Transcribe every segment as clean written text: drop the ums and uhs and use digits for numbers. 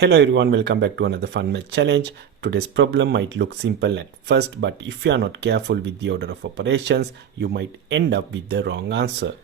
Hello everyone, welcome back to another fun math challenge. Today's problem might look simple at first, but if you are not careful with the order of operations, you might end up with the wrong answer.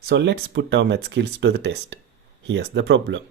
So let's put our math skills to the test. Here's the problem.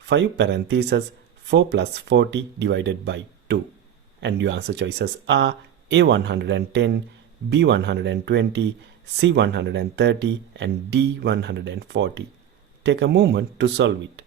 5 parentheses 4 plus 40 divided by 2. And your answer choices are A 110, B 120, C 130 and D 140. Take a moment to solve it.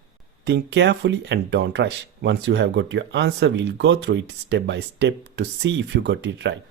Think carefully and don't rush. Once you have got your answer, we'll go through it step by step to see if you got it right.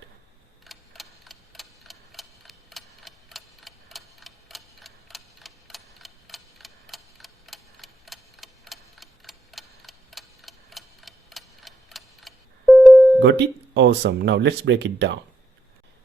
Got it? Awesome. Now let's break it down.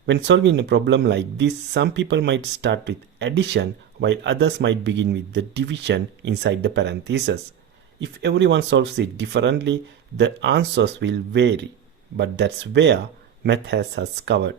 When solving a problem like this, some people might start with addition while others might begin with the division inside the parentheses. If everyone solves it differently, the answers will vary, but that's where math has us covered.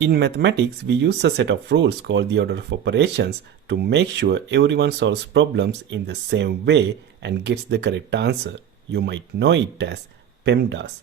In mathematics, we use a set of rules called the order of operations to make sure everyone solves problems in the same way and gets the correct answer. You might know it as PEMDAS,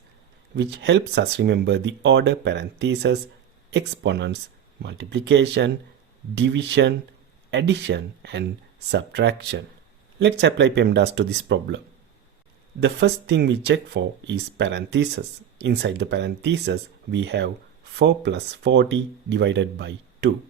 which helps us remember the order parentheses, exponents, multiplication, division, addition, and subtraction. Let's apply PEMDAS to this problem. The first thing we check for is parentheses. Inside the parentheses, we have 4 plus 40 divided by 2.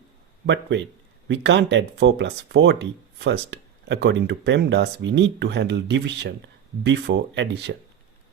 But wait, we can't add 4 plus 40 first. According to PEMDAS, we need to handle division before addition.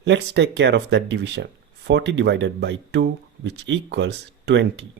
Let's take care of that division. 40 divided by 2, which equals 20.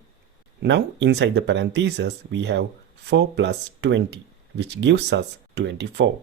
Now inside the parentheses we have 4 plus 20, which gives us 24.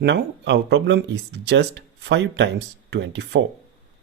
Now our problem is just 5 times 24.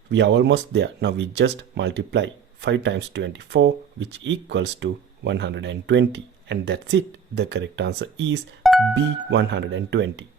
We are almost there. Now we just multiply 5 times 24, which equals to 120. And that's it. The correct answer is B 120.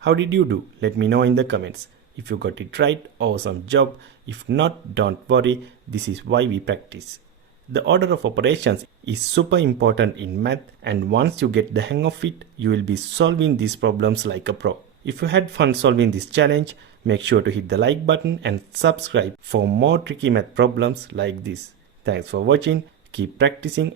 How did you do? Let me know in the comments. If you got it right, awesome job. If not, don't worry, this is why we practice. The order of operations is super important in math, and once you get the hang of it, you will be solving these problems like a pro. If you had fun solving this challenge, make sure to hit the like button and subscribe for more tricky math problems like this. Thanks for watching, keep practicing,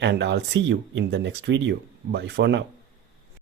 and I'll see you in the next video. Bye for now.